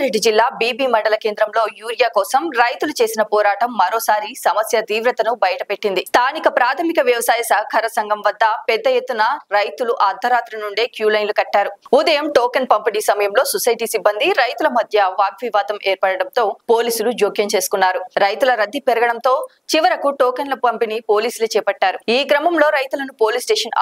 కామారెడ్డి జిల్లా బీబీ మండల కేంద్రంలో యూరియా కోసం రైతులు చేసిన పోరాటం మరోసారి సమస్య తీవ్రతను బయటపెట్టింది. స్థానిక ప్రాథమిక వ్యవసాయ సహకార సంఘం వద్ద పెద్ద ఎత్తున రైతులు అర్ధరాత్రి నుండే క్యూ లైన్లు కట్టారు. ఉదయం టోకెన్ పంపిణీ సమయంలో సొసైటీ సిబ్బంది రైతుల మధ్య వాగ్వివాదం ఏర్పడడంతో పోలీసులు జోక్యం చేసుకున్నారు. రైతుల రద్దీ పెరగడంతో చివరకు టోకెన్ల పంపిణీ పోలీసులు చేపట్టారు. ఈ క్రమంలో రైతులను పోలీస్ స్టేషన్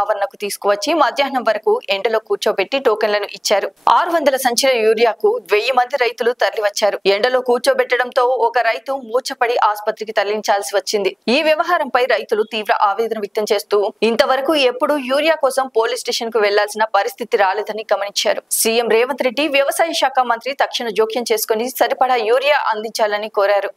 ఆవరణకు తీసుకువచ్చి మధ్యాహ్నం వరకు ఎండలో కూర్చోబెట్టి టోకెన్లను ఇచ్చారు. 600 సంచుల యూరియాకు 1000 మంది రైతులు తరలివచ్చారు. ఎండలో కూర్చోబెట్టడంతో ఒక రైతు మూర్ఛపడి ఆసుపత్రికి తరలించాల్సి వచ్చింది. ఈ వ్యవహారంపై రైతులు తీవ్ర ఆవేదన వ్యక్తం చేస్తూ ఇంతవరకు ఎప్పుడు యూరియా కోసం పోలీస్ స్టేషన్ కు వెళ్లాల్సిన పరిస్థితి రాలేదని గమనించారు. సీఎం రేవంత్ రెడ్డి వ్యవసాయ శాఖ మంత్రి తక్షణ జోక్యం చేసుకుని సరిపడా యూరియా అందించాలని కోరారు.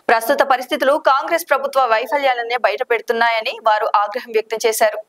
ప్రస్తుత పరిస్థితులు కాంగ్రెస్ ప్రభుత్వ వైఫల్యాలనే బయట పెడుతున్నాయని వారు ఆగ్రహం వ్యక్తం చేశారు.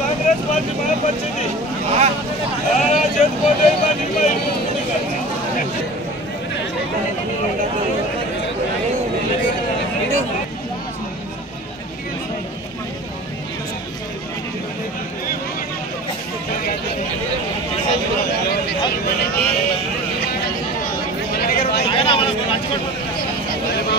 కాంగ్రెస్ పార్టీ మార్పొచ్చింది.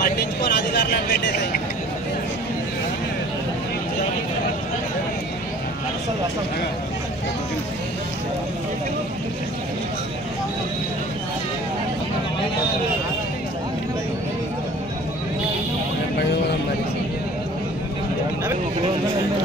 పట్టించుకొని అధికారులను పెట్టేసాయి.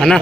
అన్నా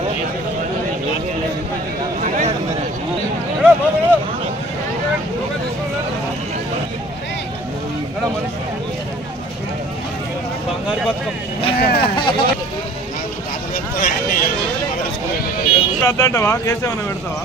అద్దంటావా కేసు ఏమైనా పెడతావా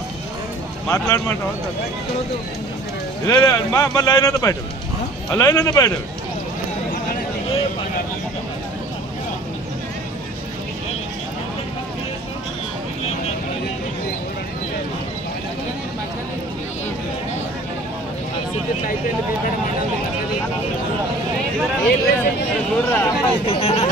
మాట్లాడమంటావా మళ్ళీ లైన్ అయితే బయట లైన్ అయితే బయట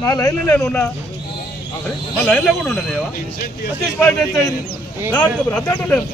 నా లైన్లో నేను ఉన్నా మా లైన్లో కూడా ఉండదేవా అద్దంటలేదు.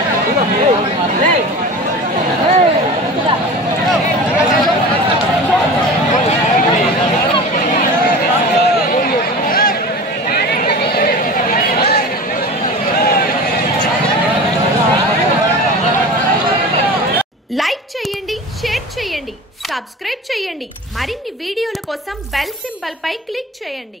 లైక్ చేయండి, షేర్ చేయండి, సబ్స్క్రైబ్ చేయండి. మరిన్ని వీడియోల కోసం బెల్ సింబల్ పై క్లిక్ చేయండి.